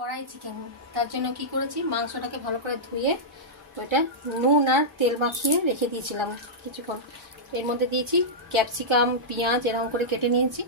কড়াই চিকেন, তার জন্য কি করেছি, মাংসটাকে ভালো করে ধুয়ে ওইটা নুন আর তেল মাখিয়ে রেখে দিয়েছিলাম কিছুক্ষণ। এর মধ্যে দিয়েছি ক্যাপসিকাম, পেঁয়াজ এরকম করে কেটে নিয়েছি,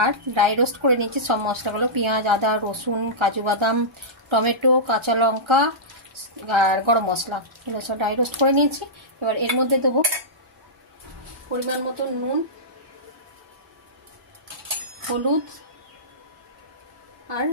আর ড্রাই রোস্ট করে নিয়েছি সব মশলাগুলো, পেঁয়াজ, আদা, রসুন, কাজু বাদাম, টমেটো, কাঁচা লঙ্কা আর গরম মশলা, এগুলো সব ড্রাই রোস্ট করে নিয়েছি। এবার এর মধ্যে দেবো পরিমাণ মতো নুন, হলুদ আর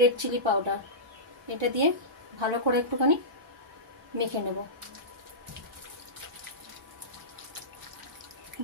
রেড চিলি পাউডার। এটা দিয়ে ভালো করে একটুখানি মেখে নেব।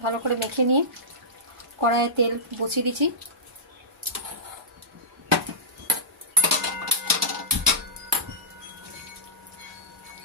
ভালো করে মেখে নিয়ে কড়াইয়ে তেল বসিয়ে দিচ্ছি।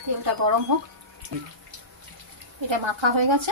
তেলটা গরম হোক। এটা মাখা হয়ে গেছে।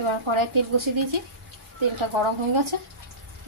এবার কড়াইয়ে তেল বসিয়ে দিয়েছি, তেলটা গরম হয়ে গেছে।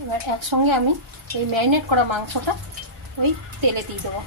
এবার একসঙ্গে আমি এই ম্যারিনেট করা মাংসটা ওই তেলে দিয়ে দেবো।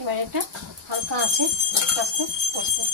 এবার এটা হালকা আছে আস্তে আস্তে কষবে।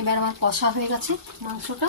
এবার আমার কষা হয়ে গেছে মাংসটা।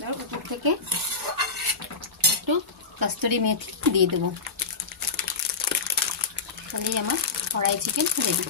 এবার উপর থেকে একটু কস্তুরি মেথি দিয়ে দেবো, তাহলেই আমার কড়াই চিকেন রেডি।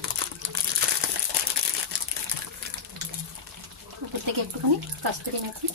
উপর থেকে একটুখানি কস্তুরি মেথি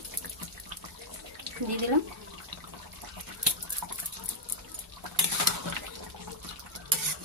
দিয়ে দিলাম।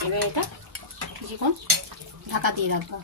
এবার এটা কিছুক্ষণ ঢাকা দিয়ে রাখবো।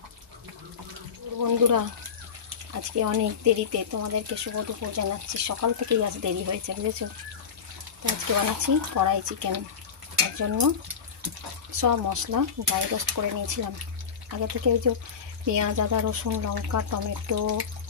বন্ধুরা, আজকে অনেক দেরিতে তোমাদেরকে শুভ দুপুর জানাচ্ছি। সকাল থেকেই আজ দেরি হয়েছে, বুঝেছো? তো আজকে বানাচ্ছি কড়াই চিকেন। তার জন্য সব মশলা ড্রাই রোস্ট করে নিয়েছিলাম আগে থেকে। ওই যে পেঁয়াজ, আদা, রসুন, লঙ্কা, টমেটো,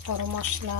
গরম মশলা,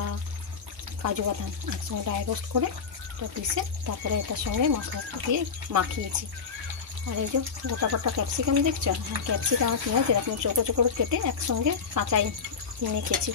কাজু বাদাম একসঙ্গে ড্রাই রোস্ট করে এটা পিষে তারপরে এটার সঙ্গে মশলাটা দিয়ে মাখিয়েছি। আর এই যে গোটা গোটা ক্যাপসিকাম দেখছো, হ্যাঁ ক্যাপসিকাম আর পেঁয়াজ এরকম চৌকো চৌকো কেটে একসঙ্গে কাঁচাই মেখেছি,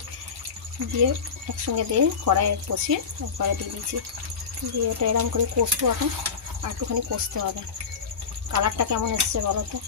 দিয়ে একসঙ্গে দিয়ে কড়াইয়ে কষিয়ে একবারে দিয়ে দিয়েছি। দিয়ে এটা এরকম করে কষবো এখন, আর একটুখানি কষতে হবে। কালারটা কেমন এসছে বলো তো।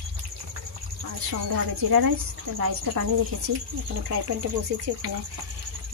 আর সঙ্গে হবে জিরা রাইস। রাইসটা বানিয়ে রেখেছি, এখানে ফ্রাই প্যানটা বসিয়েছি, ওখানে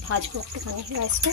ভাজবো একটুখানি রাইসটা।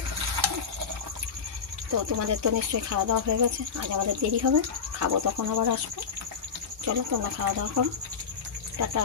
তো তোমাদের তো নিশ্চয়ই খাওয়া দাওয়া হয়ে গেছে, আজ আমাদের দেরি হবে, খাবো তখন আবার আসবো। চলো তোমরা খাওয়া দাওয়া করো, টাটা।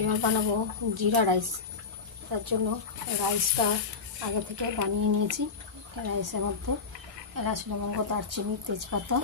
এবার বানাবো জিরা রাইস। তার জন্য রাইসটা আগে থেকে বানিয়ে নিয়েছি। রাইসের মধ্যে এলাচ, লবঙ্গ, দারচিনি, তেজপাতা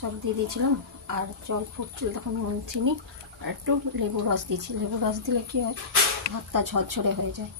সব দিয়ে দিয়েছিলাম, আর জল ফুটছিল তখন নুন, চিনি আর একটু লেবুর রস দিয়েছি। লেবুর রস দিলে কী হয়, ভাতটা ঝরঝরে হয়ে যায়।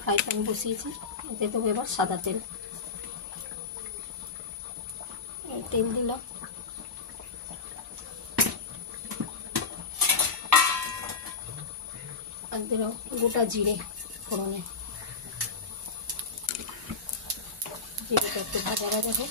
ফ্রাই প্যান বসিয়েছি, এতে দেবো এবার সাদা তেল। এই তেল দিলাম, আর দিল গোটা জিরে ফোড়নে। জিরেটা একটু ভাজা ভাজা হোক।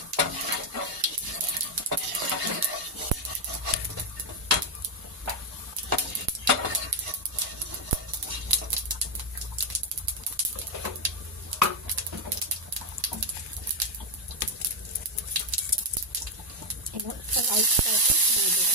এবার রাইসটা দিয়ে দেবো।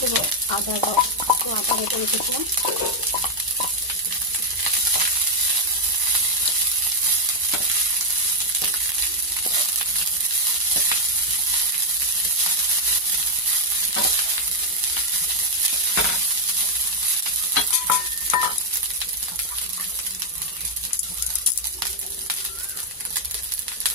দেবো আদা রস, তো আদা বেটে রেখেছিলাম।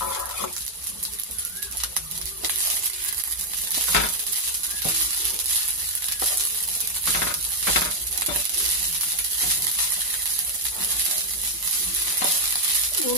নুন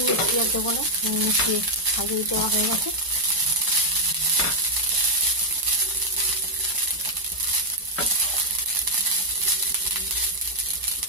মিষ্টি আর দেবো না, নুন মিষ্টি আগেই দেওয়া হয়ে গেছে।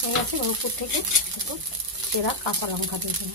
হয়ে গেছে, উপর থেকে একটু চেরা কাঁচা লঙ্কা দিয়ে দিন।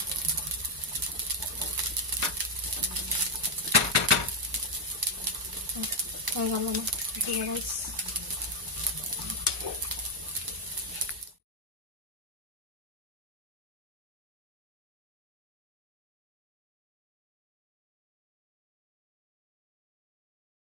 হয়ে গেল না।